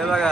हे बघा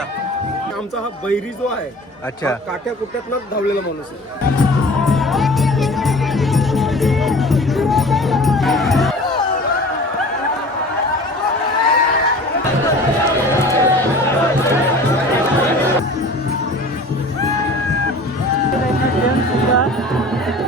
आमचा हा बैरी जो आहे अच्छा काट्या कुट्यातनच धावलेला माणूस आहे.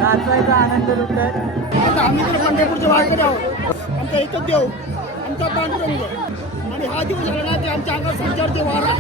नाचायचा आनंद लुटतात. आता आम्ही तर पंढरपूरच्या वारकरी आहोत. आमचा एकच देव आमचा पांडुरंग आणि हा दिवस आला ना की आमच्या अंगात संचारते वारा.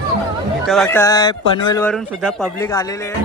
इथं बघताय पनवेल वरून सुद्धा पब्लिक आलेले आहे.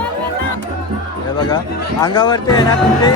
हे बघा अंगावरती आहे ना तुमचे.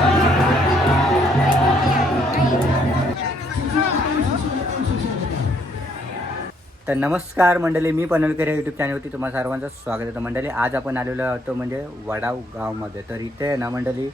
तर नमस्कार मंडळी, मी पनवेलकर या यूट्यूब चॅनलवरती तुम्हाला सर्वांचं स्वागत आहे. मंडळी आज आपण आलेलो आहोत म्हणजे वडाव गावमध्ये. तर इथे आहे ना मंडळी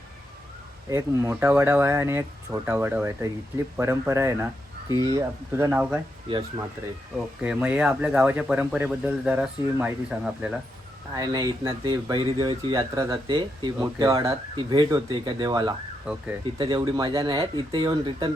एक मोठा वडाव आहे आणि एक छोटा वडाव आहे. तर इथली परंपरा आहे ना ती, तुझं नाव काय? यश म्हात्रे. ओके, मग हे आपल्या गावाच्या परंपरेबद्दल जराशी माहिती सांग आपल्याला. काय नाही, इथनं ते बैरी देवाची यात्रा जाते, ती ओके. मोठ्या वाडात ती भेट होते एका देवाला. ओके तिथं एवढी मजा नाही येत. इथे येऊन रिटर्न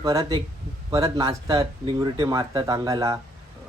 परत नाचतात, निंगुरटे मारतात अंगाला.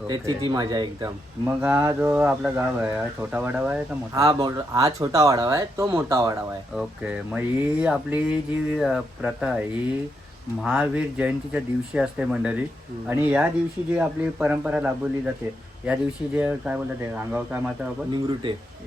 त्याची ती मजा एकदम. मग हा जो आपला गाव आहे हा छोटा वडाव आहे का मोठा? हा छोटा वाडाव आहे, तो मोठा वाडाव आहे. ओके, मग ही आपली जी प्रथा आहे ही महावीर जयंतीच्या दिवशी असते मंडळी. आणि या दिवशी जी आपली परंपरा राबवली जाते, या दिवशी जे काय बोलतात ते अंगावर काय मारतात आपण?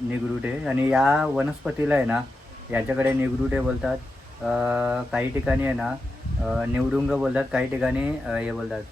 निगरुटे. आणि या वनस्पतीला आहे ना यांच्याकडे निगरुटे बोलतात. काही ठिकाणी आहे ना निवडुंग बोलतात, काही ठिकाणी हे बोलतात.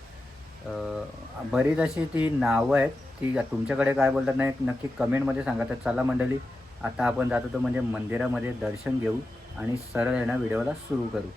बरीच अशी ती नावं आहेत. ती तुमच्याकडे काय बोलतात नाही नक्की कमेंटमध्ये सांगा. तर चला मंडळी, आता आपण जातो तो म्हणजे मंदिरामध्ये दर्शन घेऊ आणि सरळ आहे ना व्हिडिओला सुरू करू.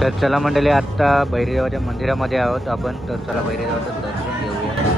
तर चला मंडळी, आत्ता भैरीदेवाच्या मंदिरामध्ये आहोत आपण. तर चला भैरीदेवाचं दर्शन घेऊया.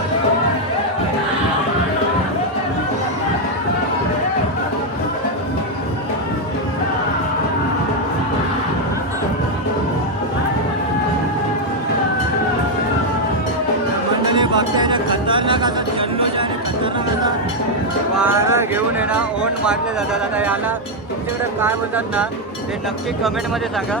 बघताय ना खतरनाक असा जल्लोष आणि खतरनाक असा वारं घेऊन आहे ना ओन मारले जातात. आता याला तुमच्याकडे काय बोलतात ना ते नक्की कमेंटमध्ये सांगा.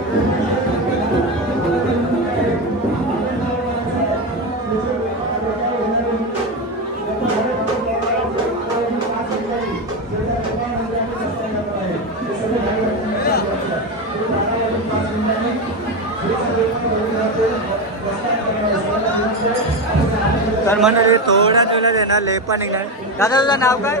तर मंडळी थोड्याच वेळात आहे ना लेपा निघणार. दादा तुझं नाव काय?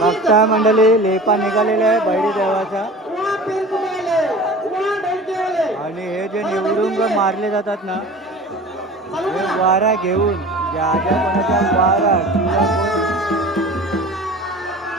बघता मंडळी लेपा निघालेला आहे बैडी देवाचा. आणि हे जे निवडून मारले जातात ना, हे वारा घेऊन ज्या कोणाच्या वारा किंवा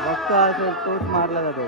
बघता असेल तोच मारला जातो.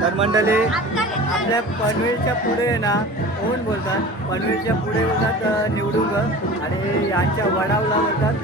तर मंडळी आपल्या पनवेलच्या पुढे आहे ना ओन बोलतात, पनवेलच्या पुढे बोलतात निवडुंग आणि यांच्या वडावला बोलतात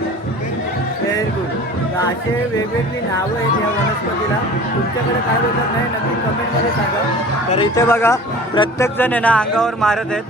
शेरगुड. तर असे वेगवेगळी नावं आहेत या वनस्पतीला. तुमच्याकडे काय बोलतात नाही नक्की कमेंटमध्ये सांगा. तर इथे बघा प्रत्येक जण आहे ना अंगावर मारत आहेत.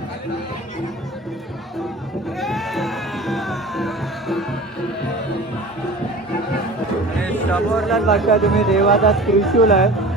आणि समोरलाच बघता तुम्ही देवाचा त्रिशूल आहे.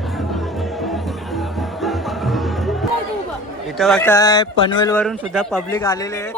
इथं बघताय पनवेल वरून सुद्धा पब्लिक आलेले आहे.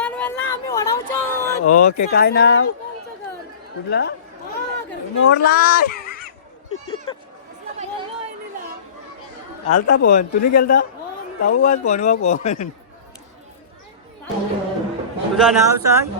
ओके काय नाव कुठला मोरला आलता फोन तुम्ही गेलता तवाच फोन वा फोन. तुझं नाव सांग.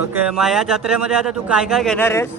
ओके मग या जत्रेमध्ये आता तू काय काय घेणार आहेस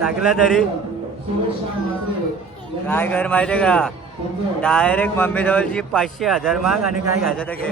सगळं तरी काय कर माहितीये का डायरेक्ट मम्मी जवळची 500,000 माग आणि काय घ्यायचं तर घे.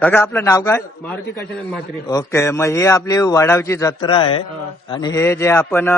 काका आपलं नाव काय. मारुती काशीनाथ म्हात्रे. ओके मग ही आपली वडावची जत्रा आहे आणि हे जे आपण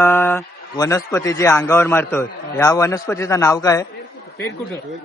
वनस्पती जे अंगावर मारतो या वनस्पतीचं नाव काय.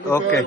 ओके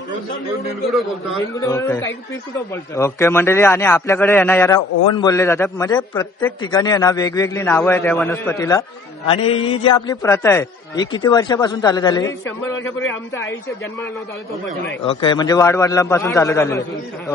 ओके मंडळी आणि आपल्याकडे आहे ना याला ओन बोलले जातात. म्हणजे प्रत्येक ठिकाणी आहे ना वेगवेगळी नावं आहेत या वनस्पतीला. आणि ही जी आपली प्रथा आहे ही किती वर्षापासून चालू झाली. 100 वर्षापूर्वी आमच्या आईच्या जन्माला नव्हतं आलं तोपासून आहे. ओके म्हणजे वाडवडिलांपासून चालू झालेली.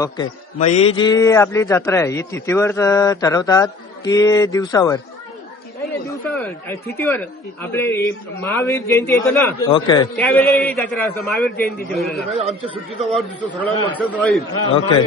ओके मग ही जी आपली जत्रा आहे ही तिथीवर ठरवतात की दिवसावर. नाही दिवसावर तिथीवर आपले महावीर जयंती येतो ना ओके त्यावेळेला ही जत्रा असतो महावीर जयंतीच्या वेळेला. आमच्या सुट्टीचा वाढ दिसतो सगळ्या लक्षात राहील. ओके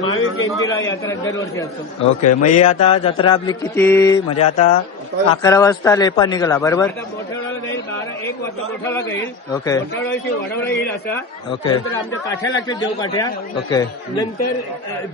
महावीर जयंतीला यात्रा दरवर्षी असतो. ओके मग ही आता जत्रा आपली किती म्हणजे आता 11 वाजता लेपा निघाला बरोबर. आता मोठ्याला जाईल 1 वाजता मोठ्याला जाईल. ओके मोठ्याला वडावला येईल असा. ओके नंतर आमच्या काठ्या लागतील देवकाठ्या. ओके नंतर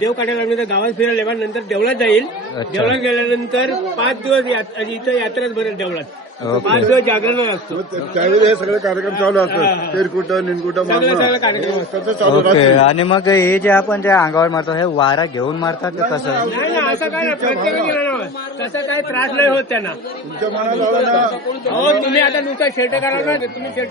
देवकाठ्या लागल्यानंतर गावात फिरायला येणार. नंतर देवळात जाईल. देवळात गेल्यानंतर 5 दिवस इथं यात्राच भरेल देवळात. 5 दिवस जागरण असतो. त्यावेळी हे सगळे कार्यक्रम चालू असतात. तेरकुट निनकुट सगळं कार्यक्रम चालू ओके राहते. आणि मग हे जे आपण जे अंगावर मारतो हे वारा घेऊन मारतात का कसं. नाही ना असं काय नाही. प्रत्येकाने तसं काही त्रास नाही होत त्यांना. तुमच्या मनात आलं ना हो तुम्ही आता नुसतं शेट करावं ना तुम्ही शेट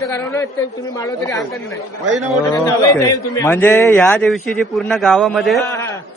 करावं ना ते तुम्ही मारलं तरी हरकत नाही. काही ना मोठं जावई ओके जाईल तुम्ही. म्हणजे ह्या दिवशी जी पूर्ण गावामध्ये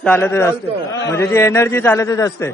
चालतच असते म्हणजे जी एनर्जी चालतच असते.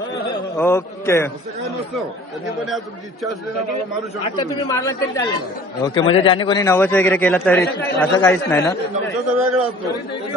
ओके असं काय नसतं. कधी पण या तुमची इच्छा असली ना मला मारू आता शकतो. तुम्ही मारला तरी चालेल. ओके म्हणजे ज्याने कोणी नवस वगैरे केला तरी असं काहीच नाही ना. नवसाचा वेगळा असतो.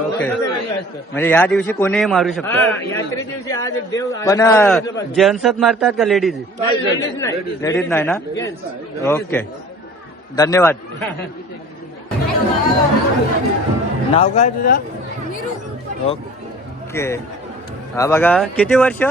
ओके म्हणजे या दिवशी कोणीही मारू शकतो. यात्रे दिवशी आज देव पण जेंट्सच मारतात का लेडीज. लेडीज नाही. लेडीज नाही ना. जेंट्स. ओके धन्यवाद. नाव काय तुझं. ओके हा बघा किती वर्ष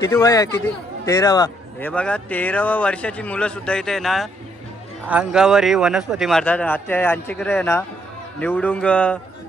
किती वय आहे किती 13वा. हे बघा 13वा वर्षाची मुलं सुद्धा इथे ना अंगावर ही वनस्पती मारतात. आता यांच्याकडे आहे ना निवडुंग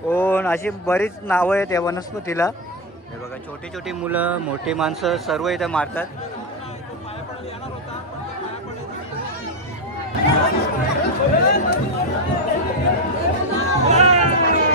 ओण अशी बरीच नावं आहेत या वनस्पतीला. हे बघा छोटी छोटी मुलं मोठी माणसं सर्व इथे मारतात.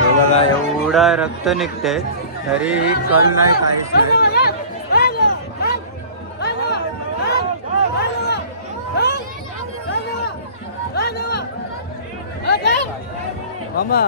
हे बघा एवढा रक्त निघते तरी कळ नाही काहीच नाही. मामा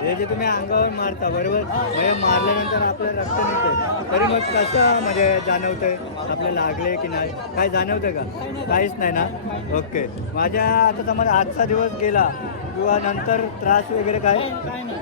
हे जे तुम्ही अंगावर मारता बरोबर म्हणजे मारल्यानंतर आपलं रक्त निघतंय तरी मग कसं म्हणजे जाणवतंय आपल्याला लागले की नाही काय जाणवतंय का काहीच नाही ना. ओके माझ्या आता समज आजचा दिवस गेला किंवा नंतर त्रास वगैरे काय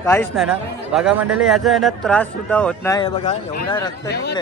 काहीच नाही ना. बघा मंडळी याचा आहे ना त्रास सुद्धा होत नाही. हे बघा एवढा रक्त निघले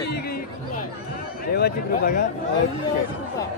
देवाची कृपा का. ओके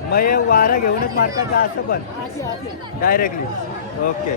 मग हे वारा घेऊनच मारतात का असं पण डायरेक्टली. ओके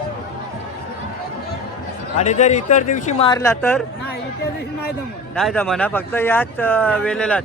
आणि जर इतर दिवशी मारला तर नाही इतर दिवशी नाही जमत. नाही जमाना, फक्त याच वेळेलाच.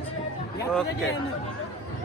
ओके.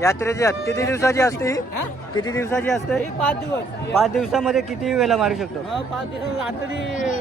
यात्रेची किती दिवसाची असते ही? हा? किती दिवसाची असते? हे 5 दिवस 5 दिवसामध्ये किती वेळेला मारू शकतो? 5 दिवस आता ती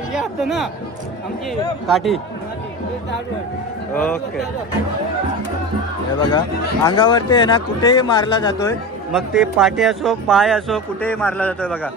हे असतं ना आमची काठी. ते चालू आहे. ओके. हे बघा अंगावरती आहे ना कुठेही मारला जातोय, मग ते पाठी असो पाय असो कुठेही मारला जातोय बघा.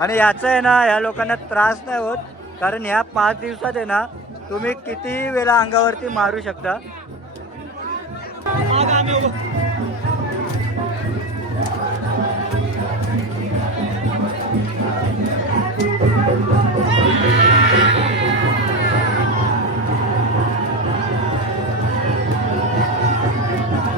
आणि याचा आहे ना ह्या लोकांना त्रास नाही होत, कारण ह्या 5 दिवसात आहे ना तुम्ही किती वेळा अंगावरती मारू शकता.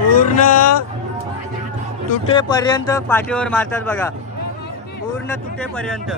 पूर्ण तुटेपर्यंत पाठीवर मारतात बघा, पूर्ण तुटेपर्यंत.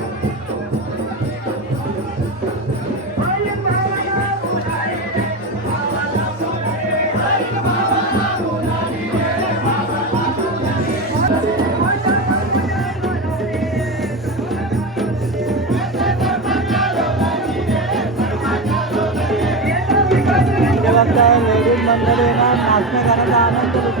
लेडीज मंडळी ना नाचण्या गाण्याचा आनंद लुटत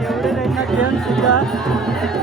जेवढे त्यांना जेवण सुद्धा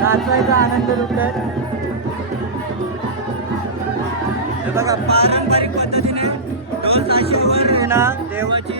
नाचायचा आनंद लुटत. हे बघा पारंपरिक पद्धतीने ढोल ताशेवर आहे ना देवाचा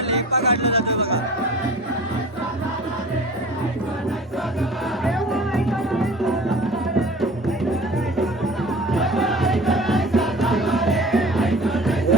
लेखा काढला जातो बघा.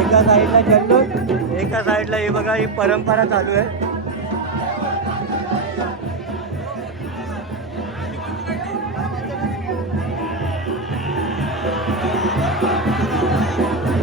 एका साईडला जल्लोष, एका साईडला हे बघा ही परंपरा चालू आहे.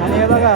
आणि हे बघा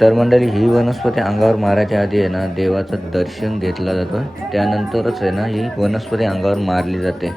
तर मंडळी ही वनस्पती अंगावर मारायच्या आधी आहे ना देवाचं दर्शन घेतलं जातं, त्यानंतरच आहे ना ही वनस्पती अंगावर मारली जाते.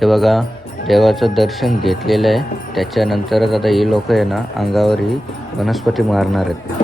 ते बघा देवाचं दर्शन घेतलेलं आहे, त्याच्यानंतरच आता ही लोक आहे ना अंगावर ही वनस्पती मारणार आहेत.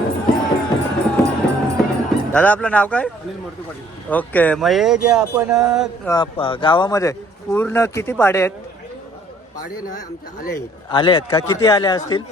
दादा आपलं नाव काय? ओके. मग हे जे आपण गावामध्ये पूर्ण किती पाडे आहेत? पाडे ना आमच्या आले आहेत का? किती आले असतील?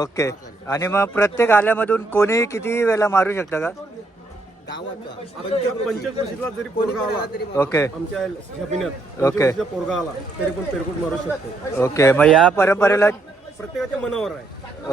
ओके. आणि मग प्रत्येक आल्यामधून कोणी किती वेळेला मारू शकता का? पंचकृषीतला जरी पोरगा आला ओके आमच्या अभिनयात ओके पोरगा आला तरी पण पेरकुट मारू शकतो. ओके. मग या परंपरेला प्रत्येकाच्या मनावर आहे.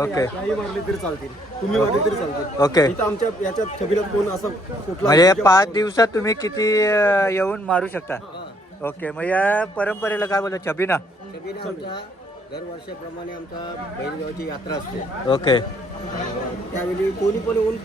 ओके काही मारले तरी चालतील, तुम्ही मारले तरी चालतील. ओके. इथं आमच्या याच्यात छबिनात कोण असं कुठला म्हणजे 5 दिवसात तुम्ही किती येऊन मारू शकता? ओके. मग या परंपरेला काय बोलतात? छबिना. आमच्या दरवर्षाप्रमाणे आमच्या बैलगावची यात्रा असते. ओके. त्यावेळी कोणी पण येऊन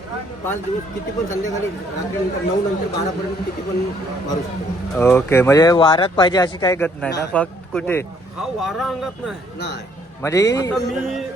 5 दिवस किती पण संध्याकाळी रात्रीनंतर 9 नंतर 12 पर्यंत किती पण मारू शकतो. ओके. म्हणजे वारात पाहिजे अशी काही गत नाही ना, फक्त कुठे हा वारा अंगात नाही. म्हणजे आता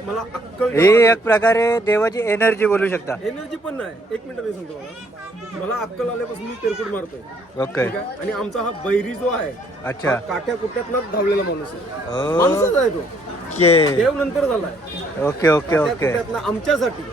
मला अक्कल ही एक प्रकारे देवाची एनर्जी बोलू शकता. एनर्जी पण नाही. 1 मिनिट मी सांगतो मला अक्कल आल्यापासून मी पेरकुट मारतोय. ओके. ठीक आहे. आणि आमचा हा बैरी जो आहे अच्छा. हा काट्या कुट्यातनच धावलेला माणूस आहे. ओ. माणूसच आहे तो. ओके देव नंतर झालाय. Okay okay okay. कुट्यातनं आमच्यासाठी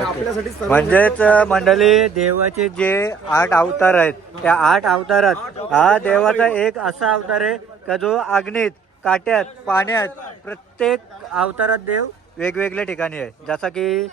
आपल्यासाठी सर्व म्हणजेच मंडळी देवाचे जे 8 अवतार आहेत, त्या 8 अवतारात हा देवाचा एक असा अवतार आहे का जो अग्नीत, काट्यात, पाण्यात, प्रत्येक अवतारात देव वेगवेगळ्या ठिकाणी आहे. जसा की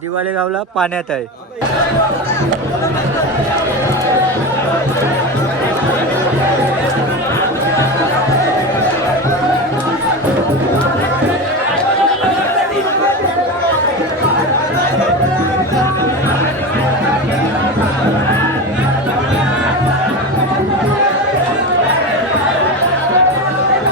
दिवाळे गावला पाण्यात आहे.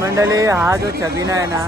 मंडळी, हा जो छबिना आहे ना,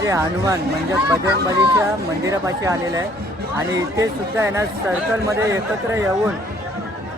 ते हनुमान म्हणजे बजरंगबलीच्या मंदिरापाशी आलेला आहे आणि इथे सुद्धा आहे ना सर्कलमध्ये एकत्र येऊन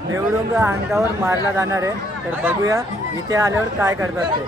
निवडुंग अंगावर मारला जाणार आहे. तर बघूया इथे आल्यावर काय करतात ते.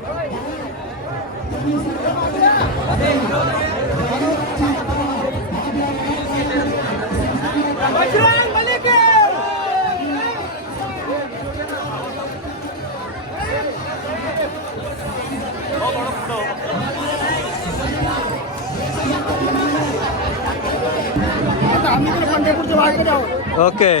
आता आम्ही तर पंढरपूरच्या वारकरी आहोत, ओके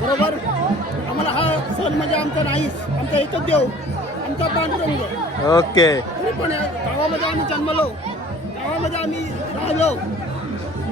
बरोबर. आम्हाला हा सण म्हणजे आमचा नाहीच, आमचा एकच देव, आमचा पांडुरंग. ओके. तरी पण गावामध्ये आम्ही जन्मलो, गावामध्ये आम्ही राहिलो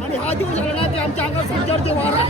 आणि हा दिवस झाला ना की आमच्या अंगात संचारते वारा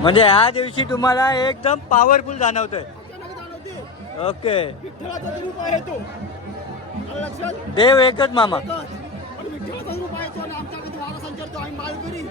म्हणजे ह्या दिवशी तुम्हाला एकदम पॉवरफुल जाणवतंय. अचानक जाणवते. ओके. विठ्ठलाचा रूप आहे तो, आलं लक्षात. देव एकच मामा. पण विठ्ठलाचा रूप आहे तो आणि आमच्या अंगात वारा संचारतो. आम्ही मालकरी,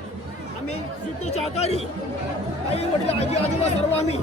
आम्ही शुद्ध शाकाहारी, आई वडील आजी आजोबा सर्व आम्ही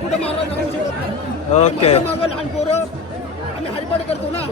कुठे महाराज राहू शकत नाही. ओके. मागं लहान पोरं आम्ही हरिपाठ करतो ना,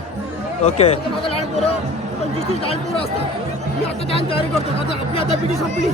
ओके. मागं लहान पोरं 25-30 लहान पोरं असतात. मी आता त्याची तयारी करतो. आता आपली आता पिढी संपली,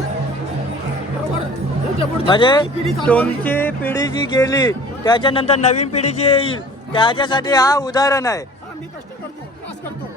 बरोबर. त्याच्या पुढची म्हणजे पिढी चालवली. तुमची पिढी जी गेली त्याच्यानंतर नवीन पिढी जी येईल त्याच्यासाठी हा उदाहरण आहे. आम्ही कष्ट करतो, त्रास करतो,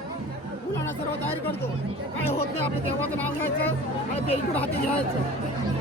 मुलांना सर्व तयारी करतो. काय होत नाही, आपलं देवाचं नाव घ्यायचं आणि बेलकुड हाती घ्यायचं,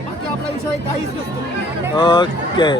बाकी आपला विषय काहीच नसतो. ओके.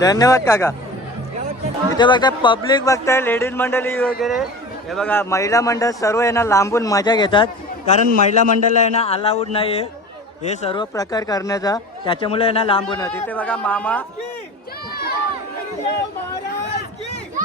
धन्यवाद काका. इथे बघता पब्लिक बघताय, लेडीज मंडळी वगैरे. हे बघा महिला मंडळ सर्व आहे ना लांबून मजा घेतात, कारण महिला मंडळाला आहे ना अलाउड नाही आहे हे सर्व प्रकार करण्याचा, त्याच्यामुळे आहे ना लांबूनच. इथे बघा मामा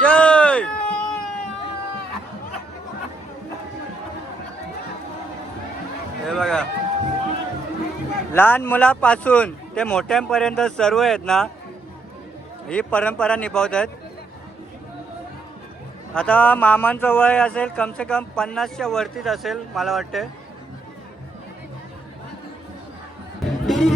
जय. हे बघा लहान मुलापासून ते मोठ्यांपर्यंत सर्व आहेत ना ही परंपरा निभावत आहेत. आता मामांचं वय असेल कम से कम 50च्या वरतीच असेल मला वाटते.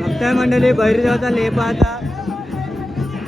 भक्ताय मंडळी, भैरदेवाचा लेपा आता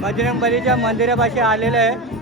बजरंगबलीच्या मंदिरापाशी आलेलं आहे.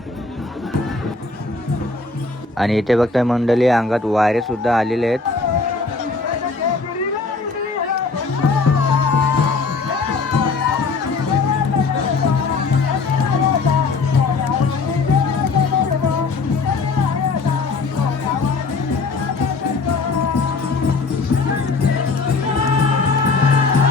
आणि इथे बघताय मंडळी अंगात वारे सुद्धा आलेले आहेत.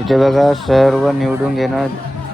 इथे बघा सर्व निवडून घेणं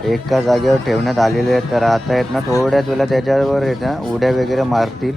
एका जागेवर ठेवण्यात आलेले आहेत. तर आता आहेत ना थोड्याच वेळा त्याच्यावर आहेत ना उड्या वगैरे मारतील.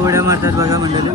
उड्या मारतात बघा मंडळी.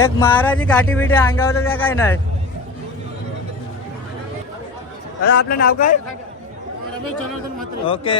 एक महाराजी काठी बिठी अंगावर तर काय नाही. दादा आपलं नाव काय? रमेश जनार्दन म्हात्रे. ओके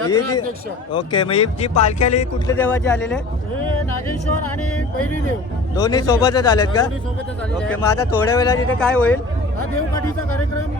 ही जी ओके मग ही जी पालखी आली कुठल्या देवाची आलेले? हे नागेश्वर आणि बैरीदेव दोन्ही सोबतच आलेत का? सोबतच आलेले ओके आहे. मग आता थोड्या वेळा तिथे काय होईल? हा देवकाठीचा कार्यक्रम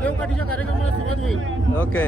देवकाठीच्या कार्यक्रमाला सुरुवात होईल. ओके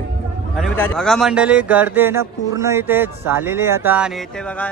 आणि मग बघा मंडळी गर्दी आहे ना पूर्ण इथे झालेली आहे आता. आणि इथे बघा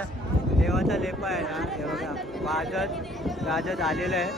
देवाचा लेपा आहे ना, हे बघा वाजत गाजत आलेलं आहे.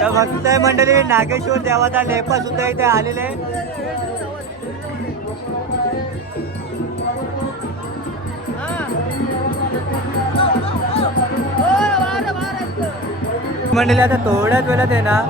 तर बघताय मंडळी नागेश्वर देवाचा लेपा सुद्धा इथे आलेला आहे. मंडळी आता थोड्याच वेळात आहे ना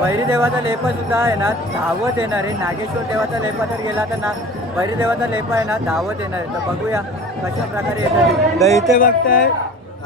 बैरी देवाचा लेपा सुद्धा आहे ना धावत येणार आहे. नागेश्वर देवाचा लेपा तर गेला तर ना बैरी देवाचा लेपा आहे ना धावत येणार आहे. तर बघूया कशा प्रकारे येतात. तर इथे बघताय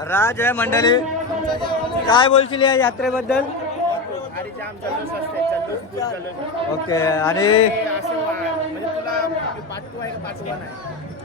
राज आहे मंडळी. काय बोलशील या यात्रेबद्दल? ओके आणि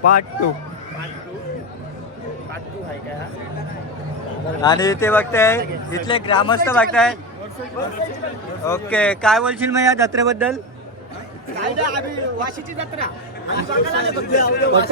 पार्ट टू आणि ते बघताय इथले ग्रामस्थ बघताय. ओके काय बोलशील मग या जत्रेबद्दल? वाशीची जत्रा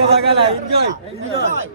बघायला एन्जॉय.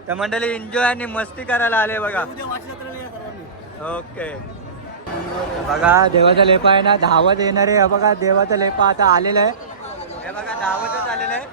तर मंडळी एन्जॉय आणि मस्ती करायला आले बघा. ओके बघा देवाचा लेपा आहे ना धावत येणार आहे. बघा देवाचा लेपा आता आलेला आहे. हे बघा धावतच आलेलं आहे.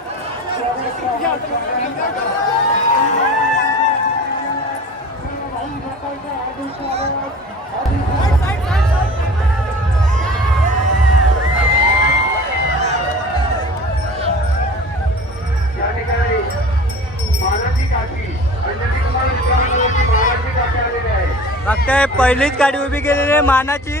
बघताय पहिलीच गाडी उभी केलेली आहे मानाची.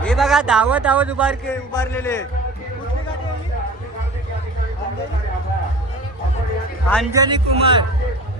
हे बघा धावत धावत उभारलेले. अंजनी कुमार.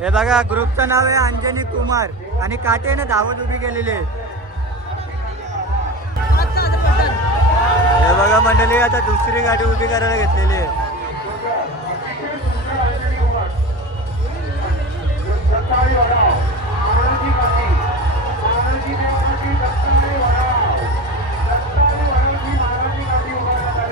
हे बघा ग्रुपचं नाव आहे अंजनी कुमार आणि काटेने धावत उभी केलेली आहे. हे बघा मंडळी आता दुसरी गाडी उभी करायला घेतलेली आहे.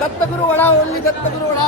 दत्तगुरु वडा ओनली दत्तगुरु वडा.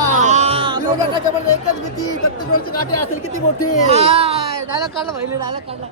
विरोधकाच्या मध्ये एकच भीती दत्तगुरूची काठी असेल किती मोठी. डायलॉग काढला पहिले डायलॉग काढला.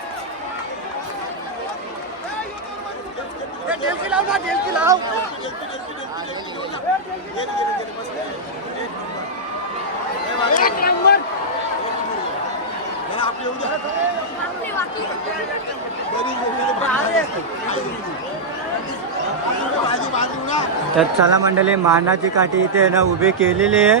तर चला मंडळी, मानाची काठी इथे ना उभी केलेली आहे,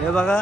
हे बघा.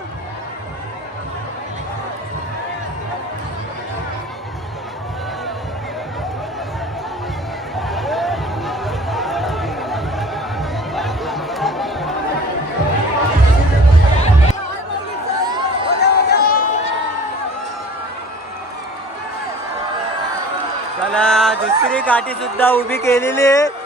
चला, दुसरी काठी सुद्धा उभी केलेली आहे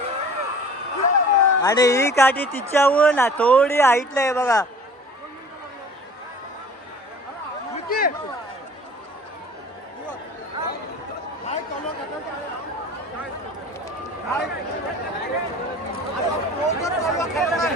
आणि ही काठी तिच्याहून थोडी हाईटला आहे बघा.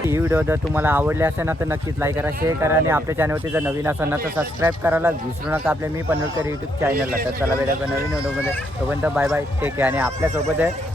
ही व्हिडिओ जर तुम्हाला आवडली असेल ना तर नक्कीच लाईक करा, शेअर करा आणि आपल्या चॅनलवरती जर नवीन असेल ना तर सबस्क्राईब करायला विसरू नका आपल्या मी पनवेलकर यूट्यूब चॅनलला. तर चला भेटा नवीन व्हिडिओमध्ये, तोपर्यंत बाय बाय, टेक केअर. आणि आपल्यासोबत आहे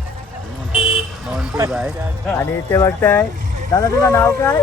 मोंटी बाय आणि ते बघताय दादा, तुझं नाव काय?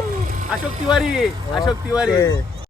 अशोक तिवारी. ओके.